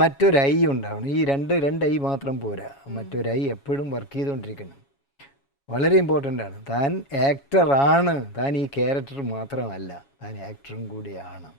മറ്റൊരു ഐ ഉണ്ടാവണം. ഈ രണ്ട് ഐ മാത്രം പോരാ, മറ്റൊരു ഐ എപ്പോഴും വർക്ക് ചെയ്തുകൊണ്ടിരിക്കണം. വളരെ ഇമ്പോർട്ടൻ്റ് ആണ്. താൻ ആക്ടറാണ്, താൻ ഈ ക്യാരക്ടർ മാത്രമല്ല, താൻ ആക്ടറും കൂടിയാണ്.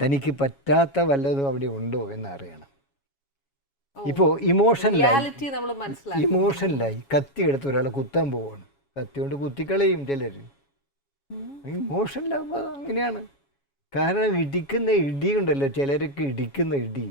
തനിക്ക് പറ്റാത്ത വല്ലതും അവിടെ ഉണ്ടോ എന്നറിയണം. ഇപ്പോൾ ഇമോഷനിലായി കത്തി എടുത്ത് ഒരാളെ കുത്താൻ പോവാണ്, കത്തി കൊണ്ട് കുത്തിക്കളയും ചിലർ. ഇമോഷനിലാകുമ്പോൾ അങ്ങനെയാണ്. കാരണം ഇടിക്കുന്ന ഇടിയുണ്ടല്ലോ, ചിലരൊക്കെ ഇടിക്കുന്ന ഇടി,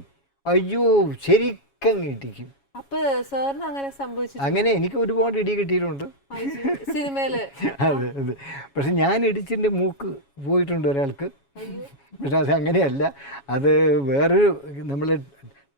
അയ്യോ ശരിക്കും ഇടിക്കും. അങ്ങനെ എനിക്ക് ഒരുപാട് ഇടി കിട്ടിയിട്ടുണ്ട് സിനിമയില്. അതെ അതെ. പക്ഷെ ഞാൻ ഇടിച്ചിന്റെ മൂക്ക് പോയിട്ടുണ്ട് ഒരാൾക്ക്. പക്ഷെ അത് അങ്ങനെയല്ല, അത് വേറൊരു നമ്മൾ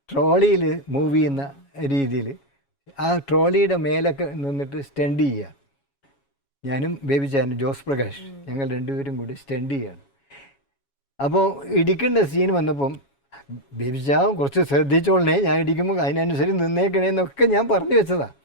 ട്രോളിയിൽ മൂവ് ചെയ്യുന്ന രീതിയിൽ ആ ട്രോളിയുടെ മേലൊക്കെ നിന്നിട്ട് സ്റ്റണ്ട് ചെയ്യുക. ഞാനും ബേബിച്ചാനും ജോസ് പ്രകാശ് ഞങ്ങൾ രണ്ടുപേരും കൂടി സ്റ്റണ്ട് ചെയ്യാണ്. അപ്പോൾ ഇടിക്കേണ്ട സീൻ വന്നപ്പം ബേബിച്ചാവും കുറച്ച് ശ്രദ്ധിച്ചോളണേ, ഞാൻ ഇടിക്കുമ്പോൾ അതിനനുസരിച്ച് നിന്നേക്കണേന്നൊക്കെ ഞാൻ പറഞ്ഞു വെച്ചതാണ്.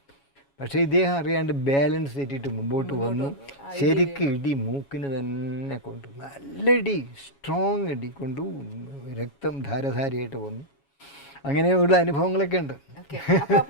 പക്ഷേ ഇദ്ദേഹം അറിയാണ്ട് ബാലൻസ് തെറ്റിയിട്ട് മുമ്പോട്ട് വന്നു. ശരിക്കും ഇടി മൂക്കിന് തന്നെ കൊണ്ടു, നല്ല ഇടി, സ്ട്രോങ് ഇടി കൊണ്ടു, രക്തം ധാരധാരയായിട്ട് വന്നു. അങ്ങനെയുള്ള അനുഭവങ്ങളൊക്കെ ഉണ്ട്.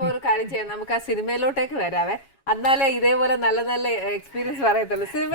ഒരു കാര്യം ചെയ്യാം, നമുക്ക് ആ സിനിമയിലോട്ടേക്ക് വരാവേ. എന്നാലേ ഇതേപോലെ നല്ല നല്ല എക്സ്പീരിയൻസ് പറയത്തുള്ളൂ. സിനിമ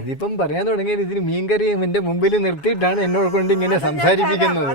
ഇതിപ്പം പറയാൻ തുടങ്ങിയത് ഇതിന് മീൻകറി എന്റെ മുമ്പിൽ നിർത്തിയിട്ടാണ് എന്നോട് കൊണ്ട് ഇങ്ങനെ സംസാരിപ്പിക്കുന്നത്.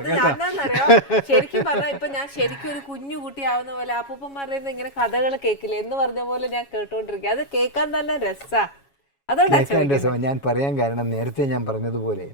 ശരിക്കും പറഞ്ഞാൽ ഇപ്പൊ ഞാൻ ശരിക്കും ഒരു കുഞ്ഞു കുട്ടിയാവുന്ന പോലെ അപ്പൂപ്പന്മാരുടെ ഇങ്ങനെ കഥകൾ കേൾക്കില്ല എന്ന് പറഞ്ഞ പോലെ ഞാൻ കേട്ടോണ്ടിരിക്കുക. അത് കേൾക്കാൻ തന്നെ രസമാണ്. ഞാൻ പറയാൻ കാരണം നേരത്തെ ഞാൻ പറഞ്ഞതുപോലെ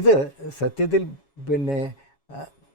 ഇത് സത്യത്തിൽ പിന്നെ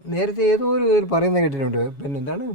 നേരത്തെ ഏതോ ഒരു പറയുന്ന കേട്ടിട്ടുണ്ട്, പിന്നെന്താണ്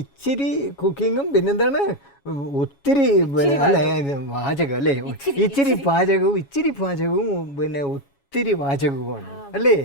ഇച്ചിരി കുക്കിങ്ങും പിന്നെന്താണ് ഒത്തിരി അല്ല വാചകം അല്ലേ, ഇച്ചിരി പാചകവും പിന്നെ ഒത്തിരി വാചകവുമാണ് അല്ലേ,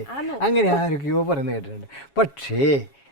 അങ്ങനെ ആരൊക്കെയോ പറയുന്ന കേട്ടിട്ടുണ്ട്. പക്ഷേ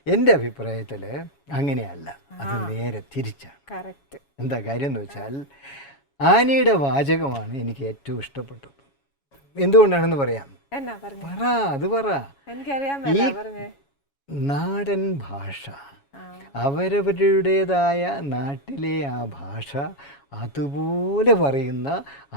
എൻ്റെ അഭിപ്രായത്തിൽ അങ്ങനെയല്ല, അത് നേരെ തിരിച്ചാണ്. എന്താ കാര്യം എന്ന് വെച്ചാൽ ആനിയുടെ വാചകമാണ് എനിക്ക് ഏറ്റവും ഇഷ്ടപ്പെട്ടത്. എന്തുകൊണ്ടാണെന്ന് പറയാം. ഈ നാടൻ ഭാഷ, അവരവരുടേതായ നാട്ടിലെ ആ ഭാഷ അതുപോലെ പറയുന്ന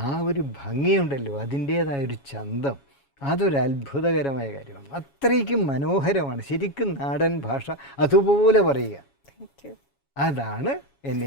ആ ഒരു ഭംഗിയുണ്ടല്ലോ, അതിൻ്റേതായ ഒരു ചന്തം, അതൊരു അത്ഭുതകരമായ കാര്യമാണ്. അത്രയ്ക്കും മനോഹരമാണ് ശരിക്കും നാടൻ ഭാഷ അതുപോലെ പറയുക. അതാണ് എന്നെ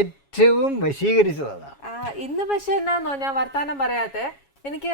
ഏറ്റവും വശീകരിച്ചത്. ഇന്ന് പക്ഷെ എന്നാന്നോ ഞാൻ വർത്താനം പറയാത്തെ, എനിക്ക്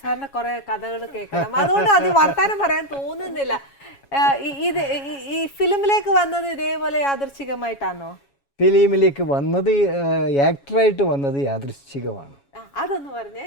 സാറിന് കുറെ കഥകൾ കേൾക്കണം, അതുകൊണ്ട് അത് വർത്താനം പറയാൻ തോന്നുന്നില്ല. ഇത് ഈ ഫിലിമിലേക്ക് വന്നത് ഇതേപോലെ യാദൃച്ഛികമായിട്ടാണോ? ഫിലിമിലേക്ക് വന്നത്, ആക്ടറായിട്ട് വന്നത് യാദൃച്ഛികമാണ്. അതൊന്ന് പറഞ്ഞേ.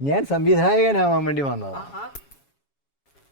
ഞാൻ സംവിധായകനാവാൻ വേണ്ടി വന്നതാണ്,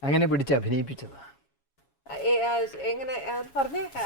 അങ്ങനെ പിടിച്ച് അഭിനയിപ്പിച്ചതാണ്.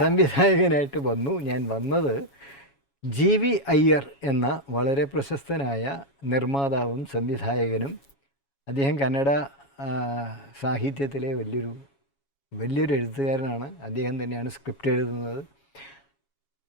സംവിധായകനായിട്ട് വന്നു. ഞാൻ വന്നത് GB അയ്യർ എന്ന വളരെ പ്രശസ്തനായ നിർമ്മാതാവും സംവിധായകനും, അദ്ദേഹം കന്നഡ സാഹിത്യത്തിലെ വലിയൊരു എഴുത്തുകാരനാണ്. അദ്ദേഹം തന്നെയാണ് സ്ക്രിപ്റ്റ് എഴുതുന്നത്.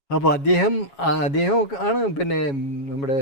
അപ്പോൾ അദ്ദേഹം ആണ് പിന്നെ നമ്മുടെ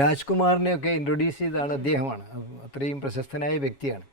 രാജ്കുമാറിനെയൊക്കെ ഇൻട്രൊഡ്യൂസ് ചെയ്ത അദ്ദേഹമാണ്. അത്രയും പ്രശസ്തനായ വ്യക്തിയാണ്.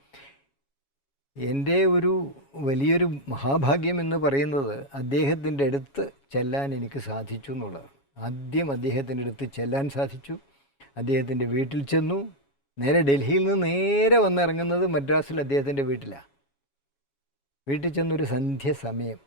എൻ്റെ ഒരു വലിയൊരു മഹാഭാഗ്യം എന്ന് പറയുന്നത് അദ്ദേഹത്തിൻ്റെ അടുത്ത് ചെല്ലാൻ എനിക്ക് സാധിച്ചു എന്നുള്ളതാണ്. ആദ്യം അദ്ദേഹത്തിൻ്റെ അടുത്ത് ചെല്ലാൻ സാധിച്ചു. അദ്ദേഹത്തിൻ്റെ വീട്ടിൽ ചെന്നു. നേരെ ഡൽഹിയിൽ നിന്ന് നേരെ വന്നിറങ്ങുന്നത് മദ്രാസിൽ അദ്ദേഹത്തിൻ്റെ വീട്ടിലാണ്. വീട്ടിൽ ചെന്നൊരു സന്ധ്യ സമയം.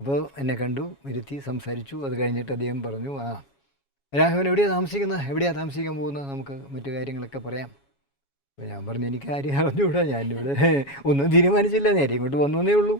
അപ്പോൾ എന്നെ കണ്ടു, ഇരുത്തി, സംസാരിച്ചു. അത് കഴിഞ്ഞിട്ട് അദ്ദേഹം പറഞ്ഞു, രാഘവൻ എവിടെയാണ് താമസിക്കാൻ പോകുന്നത്, നമുക്ക് മറ്റു കാര്യങ്ങളൊക്കെ പറയാം. അപ്പോൾ ഞാൻ പറഞ്ഞു, എനിക്ക് ആരെയും അറിഞ്ഞുകൂടാ, ഞാനിവിടെ ഒന്നും തീരുമാനിച്ചില്ല, നേരെ ഇങ്ങോട്ട് വന്നേ ഉള്ളൂ.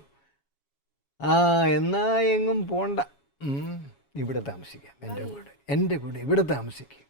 എന്നാ എങ്ങും പോണ്ട, ഇവിടെ താമസിക്കാം, എൻ്റെ കൂടെ ഇവിടെ താമസിക്കും.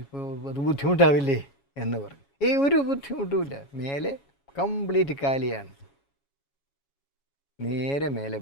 ഇപ്പോൾ അത് ബുദ്ധിമുട്ടാവില്ലേ എന്ന് പറഞ്ഞു. ഒരു ബുദ്ധിമുട്ടുമില്ല, മേലെ കംപ്ലീറ്റ് കാലിയാണ്, നേരെ മേലെ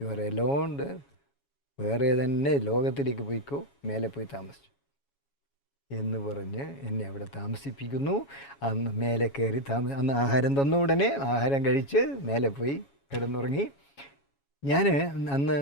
വേറെ ലോണ്ട് വേറെ തന്നെ ലോകത്തിലേക്ക് പോയിക്കോ, മേലെ പോയി താമസിച്ചു എന്ന് പറഞ്ഞ് എന്നെ അവിടെ താമസിപ്പിക്കുന്നു. അന്ന് മേലെ കയറി അന്ന് ആഹാരം തന്ന ഉടനെ ആഹാരം കഴിച്ച് മേലെ പോയി കിടന്നുറങ്ങി. ഞാൻ അന്ന്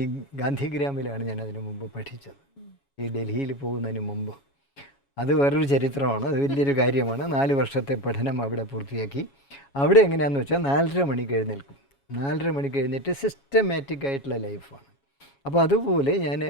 ഈ ഗാന്ധിഗ്രാമിലാണ് ഞാൻ അതിനു മുമ്പ് പഠിച്ചത്, ഈ ഡൽഹിയിൽ പോകുന്നതിന് മുമ്പ്. അത് വേറൊരു ചരിത്രമാണ്, അത് വലിയൊരു കാര്യമാണ്. 4 വർഷത്തെ പഠനം അവിടെ പൂർത്തിയാക്കി. അവിടെ എങ്ങനെയാണെന്ന് വെച്ചാൽ 4:30 മണിക്ക് എഴുന്നേൽക്കും. 4:30 മണിക്ക് എഴുന്നേറ്റ് സിസ്റ്റമാറ്റിക് ആയിട്ടുള്ള ലൈഫാണ്. അപ്പോൾ അതുപോലെ ഞാൻ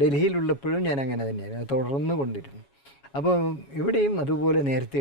ഡൽഹിയിലുള്ളപ്പോഴും ഞാൻ അങ്ങനെ തന്നെയാണ്, തുടർന്നു കൊണ്ടിരുന്നു. അപ്പോൾ ഇവിടെയും അതുപോലെ നേരത്തെ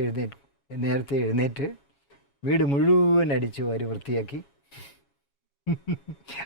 എഴുന്നേറ്റ് വീട് മുഴുവൻ അടിച്ച് വാരി വൃത്തിയാക്കി.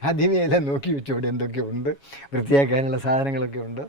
ആദ്യമേല്ലാം നോക്കി വെച്ചു, അവിടെ എന്തൊക്കെ ഉണ്ട്, വൃത്തിയാക്കാനുള്ള സാധനങ്ങളൊക്കെ ഉണ്ട്,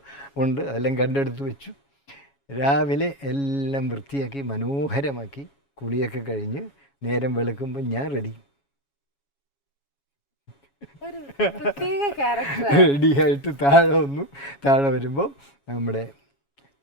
അതെല്ലാം കണ്ടെടുത്ത് വെച്ചു. രാവിലെ എല്ലാം വൃത്തിയാക്കി മനോഹരമാക്കി കുളിയൊക്കെ കഴിഞ്ഞ് നേരം വെളുക്കുമ്പോൾ ഞാൻ റെഡിയായിട്ട് താഴെ വരുമ്പോൾ നമ്മുടെ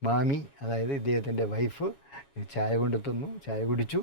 മാമി, അതായത് ഇദ്ദേഹത്തിൻ്റെ വൈഫ്, ചായ കൊണ്ടെത്തുന്നു. ചായ കുടിച്ചു,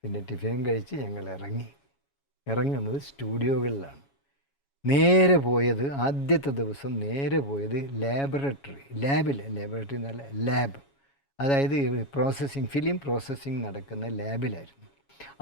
പിന്നെ ടിഫിനും കഴിച്ച് ഞങ്ങൾ ഇറങ്ങുന്നത് സ്റ്റുഡിയോകളിലാണ്. നേരെ പോയത് ആദ്യത്തെ ദിവസം നേരെ പോയത് ലാബിൽ എന്നല്ല ലാബ്, അതായത് ഫിലിം പ്രോസസ്സിങ് നടക്കുന്ന ലാബിലായിരുന്നു.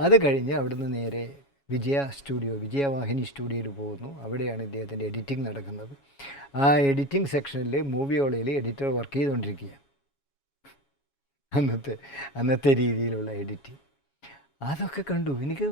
അത് കഴിഞ്ഞ് അവിടുന്ന് നേരെ വിജയവാഹിനി സ്റ്റുഡിയോയിൽ പോകുന്നു. അവിടെയാണ് ഇദ്ദേഹത്തിൻ്റെ എഡിറ്റിംഗ് നടക്കുന്നത്. ആ എഡിറ്റിംഗ് സെക്ഷനിൽ മൂവിയോളയിൽ എഡിറ്റർ വർക്ക് ചെയ്തുകൊണ്ടിരിക്കുക. അന്നത്തെ രീതിയിലുള്ള എഡിറ്റിംഗ് അതൊക്കെ കണ്ടു. എനിക്ക്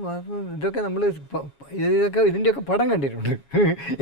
ഇതൊക്കെ ഇതിൻ്റെയൊക്കെ പടം കണ്ടിട്ടുണ്ട്,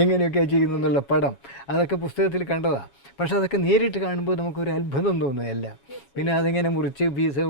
എങ്ങനെയൊക്കെ ചെയ്യുന്നു എന്നുള്ള പടം, അതൊക്കെ പുസ്തകത്തിൽ കണ്ടതാണ്. പക്ഷെ അതൊക്കെ നേരിട്ട് കാണുമ്പോൾ നമുക്കൊരു അത്ഭുതം തോന്നുകയല്ല. പിന്നെ അതിങ്ങനെ മുറിച്ച് പീസ്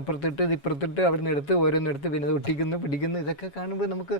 അപ്പുറത്തിട്ട് ഇപ്പുറത്തിട്ട് അവിടെ നിന്ന് എടുത്ത് ഓരോന്നെടുത്ത് പിന്നെ അത് ഒട്ടിക്കുന്നു പിടിക്കുന്നു, ഇതൊക്കെ കാണുമ്പോൾ നമുക്ക്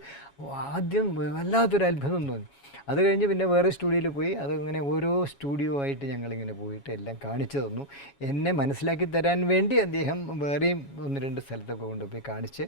ആദ്യം വല്ലാത്തൊരു അത്ഭുതം തോന്നി. അത് കഴിഞ്ഞ് പിന്നെ വേറെ സ്റ്റുഡിയോയിൽ പോയി, അതിങ്ങനെ ഓരോ സ്റ്റുഡിയോ ആയിട്ട് ഞങ്ങളിങ്ങനെ പോയിട്ട് എല്ലാം കാണിച്ചു തന്നു. എന്നെ മനസ്സിലാക്കി തരാൻ വേണ്ടി അദ്ദേഹം വേറെയും 1-2 സ്ഥലത്തൊക്കെ കൊണ്ടുപോയി കാണിച്ച്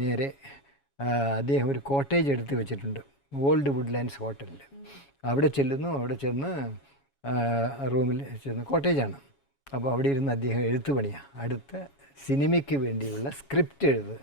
നേരെ അദ്ദേഹം ഒരു കോട്ടേജ് എടുത്ത് വെച്ചിട്ടുണ്ട് ഓൾഡ് വുഡ്ലാൻഡ്സ് ഹോട്ടലിൽ. അവിടെ ചെല്ലുന്നു. അവിടെ ചെന്ന് റൂമിൽ ചെന്ന്, കോട്ടേജാണ്, അപ്പോൾ അവിടെ ഇരുന്ന് അദ്ദേഹം എഴുത്ത് പണിയാണ്, അടുത്ത സിനിമയ്ക്ക് വേണ്ടിയുള്ള സ്ക്രിപ്റ്റ് എഴുതുക.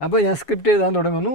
അപ്പോൾ ഞാൻ സ്ക്രിപ്റ്റ് എഴുതാൻ തുടങ്ങുന്നു.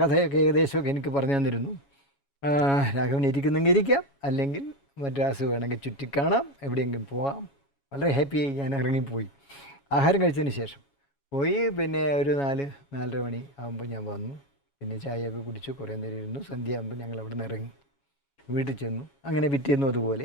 കഥയൊക്കെ ഏകദേശമൊക്കെ എനിക്ക് പറഞ്ഞു തന്നിരുന്നു. രാഘവൻ ഇരിക്കുന്നെങ്കിൽ ഇരിക്കാം, അല്ലെങ്കിൽ മദ്രാസ് വേണമെങ്കിൽ ചുറ്റിക്കാണാം, എവിടെയെങ്കിലും പോവാം. വളരെ ഹാപ്പിയായി ഞാൻ ഇറങ്ങിപ്പോയി. ആഹാരം കഴിച്ചതിന് ശേഷം പോയി. പിന്നെ ഒരു 4-4:30 മണി ആകുമ്പോൾ ഞാൻ വന്നു. പിന്നെ ചായയൊക്കെ കുടിച്ചു, കുറേ നേരം ഇരുന്നു. സന്ധ്യ ആകുമ്പോൾ ഞങ്ങൾ അവിടെ നിന്ന് ഇറങ്ങി വീട്ടിൽ ചെന്നു. അങ്ങനെ പിറ്റേന്നും അതുപോലെ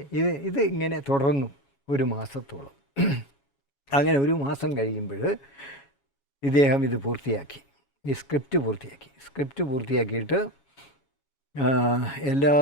ഇത് ഇങ്ങനെ തുടർന്നു 1 മാസത്തോളം. അങ്ങനെ 1 മാസം കഴിയുമ്പോൾ ഇദ്ദേഹം ഇത് പൂർത്തിയാക്കി, ഈ സ്ക്രിപ്റ്റ് പൂർത്തിയാക്കിയിട്ട് എല്ലാ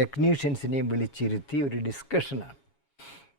ടെക്നീഷ്യൻസിനെയും വിളിച്ചിരുത്തി ഒരു ഡിസ്കഷനാണ്.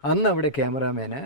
അന്ന് അവിടെ ക്യാമറാമാന്,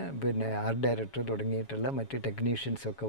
ആർട്ട് ഡയറക്ടർ തുടങ്ങിയിട്ടുള്ള മറ്റ് ടെക്നീഷ്യൻസൊക്കെ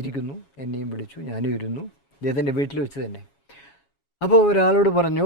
ഇരിക്കുന്നു. എന്നെയും വിളിച്ചു, ഞാനും ഇരുന്നു, ഇദ്ദേഹത്തിൻ്റെ വീട്ടിൽ വെച്ച് തന്നെ. അപ്പോൾ ഒരാളോട് പറഞ്ഞു,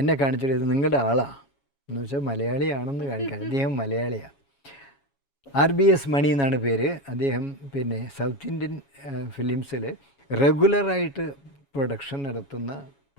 എന്നെ കാണിച്ചിട്ട് ഇത് നിങ്ങളുടെ ആളാ എന്ന് വെച്ചാൽ മലയാളിയാണെന്ന് കാണിക്കാൻ. അദ്ദേഹം മലയാളിയാണ്, RBS മണി എന്നാണ് പേര്. അദ്ദേഹം സൗത്ത് ഇന്ത്യൻ ഫിലിംസിൽ റെഗുലറായിട്ട്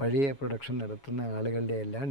പഴയ പ്രൊഡക്ഷൻ നടത്തുന്ന ആളുകളുടെ എല്ലാം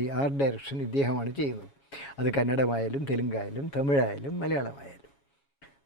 ഈ ആർട്ട് ഡയറക്ഷൻ ഇദ്ദേഹമാണ് ചെയ്യുന്നത്. അത് കന്നഡമായാലും തെലുങ്കായാലും തമിഴായാലും മലയാളമായാലും.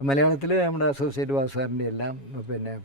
മലയാളത്തിൽ നമ്മുടെ അസോസിയേറ്റ് വാസാറിൻ്റെ എല്ലാം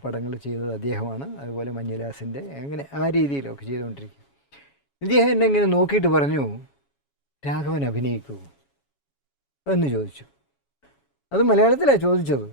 പടങ്ങൾ ചെയ്യുന്നത് അദ്ദേഹമാണ്. അതുപോലെ മഞ്ഞുലാസിൻ്റെ, അങ്ങനെ ആ രീതിയിലൊക്കെ ചെയ്തുകൊണ്ടിരിക്കുക. ഇദ്ദേഹം എന്നെ ഇങ്ങനെ നോക്കിയിട്ട് പറഞ്ഞു, രാഘവൻ അഭിനയിക്കൂ എന്ന് ചോദിച്ചു. അത് മലയാളത്തിലാണ് ചോദിച്ചത്.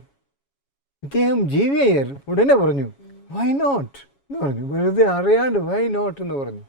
ഇദ്ദേഹം GVR ഉടനെ പറഞ്ഞു വൈ നോട്ട് എന്ന് പറഞ്ഞു. വെറുതെ അറിയാണ്ട് വൈ നോട്ട് എന്ന് പറഞ്ഞു.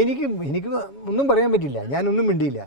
എനിക്ക് ഒന്നും പറയാൻ പറ്റില്ല, ഞാനൊന്നും മിണ്ടിയില്ല.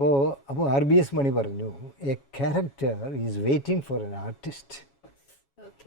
അപ്പോൾ RBS മണി പറഞ്ഞു, A character is waiting for an artist,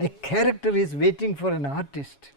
A character is waiting for an artist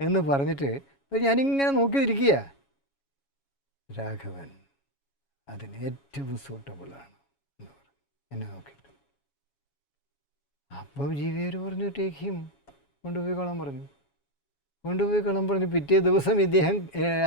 എന്ന് പറഞ്ഞിട്ട് ഞാനിങ്ങനെ നോക്കിയിരിക്കുക. രാഘവൻ അതിന് ഏറ്റവും സൂട്ടബിളാണ് എന്ന് പറഞ്ഞു എന്നെ നോക്കിയിട്ട്. അപ്പോൾ GVR പറഞ്ഞു ടേക്ക് ഹിം, കൊണ്ടുപോയിക്കോളാൻ പറഞ്ഞു. പിറ്റേ ദിവസം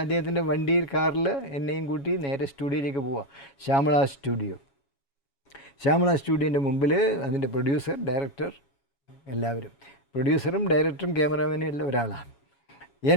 അദ്ദേഹത്തിൻ്റെ വണ്ടിയിൽ കാറിൽ എന്നെയും കൂട്ടി നേരെ സ്റ്റുഡിയോയിലേക്ക് പോവാം. ശ്യാമള സ്റ്റുഡിയോൻ്റെ മുമ്പിൽ അതിൻ്റെ പ്രൊഡ്യൂസർ, ഡയറക്ടർ എല്ലാവരും, പ്രൊഡ്യൂസറും ഡയറക്ടറും ക്യാമറാമാനും എല്ലാം ഒരാളാണ്.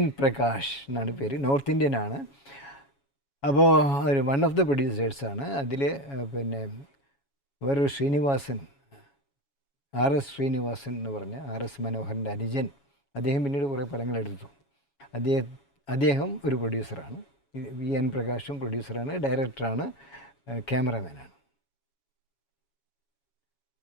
N പ്രകാശ് എന്നാണ് പേര്, നോർത്ത് ഇന്ത്യൻ ആണ്. അപ്പോൾ ഒരു വൺ ഓഫ് ദ പ്രൊഡ്യൂസേഴ്സാണ്. അതിൽ പിന്നെ വേറൊരു ശ്രീനിവാസൻ, RS ശ്രീനിവാസൻ എന്ന് പറഞ്ഞ RS മനോഹറിൻ്റെ അനുജൻ, അദ്ദേഹം പിന്നീട് കുറേ പടങ്ങളെടുത്തു. അദ്ദേഹം ഒരു പ്രൊഡ്യൂസറാണ്. N പ്രകാശും പ്രൊഡ്യൂസറാണ്, ഡയറക്ടറാണ്, ക്യാമറാമാനാണ്.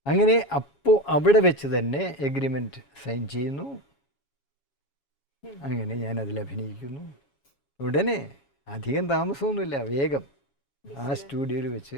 അങ്ങനെ അപ്പോൾ അവിടെ വെച്ച് തന്നെ എഗ്രിമെൻറ്റ് സൈൻ ചെയ്യുന്നു. അങ്ങനെ ഞാൻ അതിൽ അഭിനയിക്കുന്നു. ഉടനെ അധികം താമസമൊന്നുമില്ല, വേഗം ആ സ്റ്റുഡിയോയിൽ വെച്ച്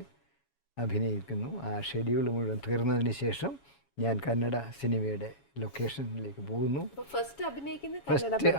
അഭിനയിക്കുന്നു. ആ ഷെഡ്യൂൾ മുഴുവൻ തീർന്നതിന് ശേഷം ഞാൻ കന്നഡ സിനിമയുടെ ലൊക്കേഷനിലേക്ക് പോകുന്നു. ഫസ്റ്റ്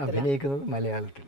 അഭിനയിക്കുന്നത് മലയാളത്തിൽ.